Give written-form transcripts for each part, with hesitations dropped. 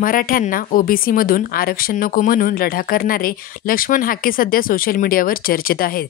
मराठ्यांना ओबीसीमधून आरक्षण नको म्हणून लढा करणारे लक्ष्मण हाके सध्या सोशल मीडियावर चर्चेत आहेत.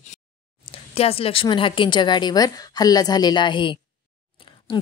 त्याच लक्ष्मण हाकेंच्या गाडीवर हल्ला झालेला आहे.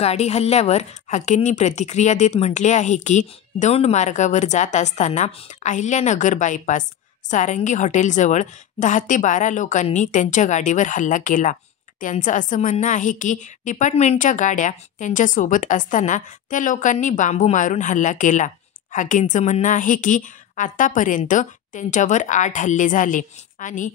गाडी हल्ल्यावर हाकेंनी प्रतिक्रिया देत म्हटले आहे की दौंड मार्गावर जात असताना अहिल्यानगर बायपास सारंगी हॉटेलजवळ 10 ते 12 लोकांनी त्यांच्या गाडीवर हल्ला केला. त्यांचं असं म्हणणं आहे की डिपार्टमेंटच्या गाड्या त्यांच्यासोबत असताना त्या लोकांनी बांबू मारून हल्ला केला. हाकेंचं म्हणणं आहे की आतापर्यंत त्यांच्यावर 8 हल्ले झाले आणि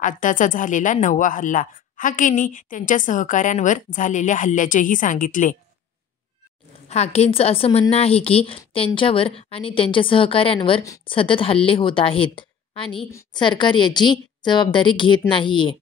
आत्ताचा झालेला 9वा हल्ला. हाकेंनी त्यांच्या सहकाऱ्यांवर झालेल्या हल्ल्याचेही सांगितले. हाकेंचं असं म्हणणं आहे की त्यांच्यावर आणि त्यांच्या सहकाऱ्यांवर सतत हल्ले होत आहेत आणि सरकार याची जबाबदारी घेत नाहीये.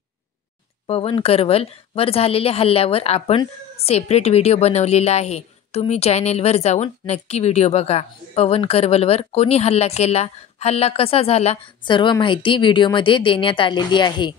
पवन करवल वर झालेल्या हल्ल्यावर आपण सेपरेट व्हिडिओ बनवलेला आहे. तुम्ही चॅनेलवर जाऊन नक्की व्हिडिओ बघा. पवन करवलवर कोणी हल्ला केला, हल्ला कसा झाला, सर्व माहिती व्हिडिओमध्ये देण्यात आलेली आहे.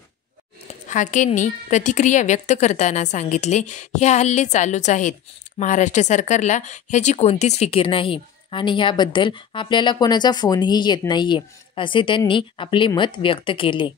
हाकेंनी प्रतिक्रिया व्यक्त करताना सांगितले, हे हल्ले चालूच आहेत. महाराष्ट्र सरकारला ह्याची कोणतीच फिकीर नाही आणि ह्याबद्दल आपल्याला कोणाचा फोनही येत नाहीये, असे त्यांनी आपले मत व्यक्त केले.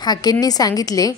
हाकेंनी सांगितले,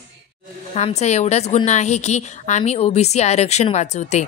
आमचा एवढाच गुन्हा आहे की आम्ही ओबीसी आरक्षण वाचवते.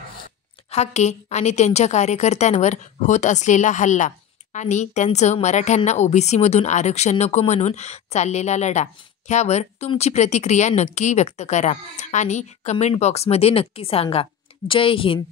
हाके आणि त्यांच्या कार्यकर्त्यांवर होत असलेला हल्ला आणि त्यांचं मराठ्यांना ओबीसीमधून आरक्षण नको म्हणून चाललेला लढा, ह्यावर तुमची प्रतिक्रिया नक्की व्यक्त करा आणि कमेंट बॉक्समध्ये नक्की सांगा. जय हिंद.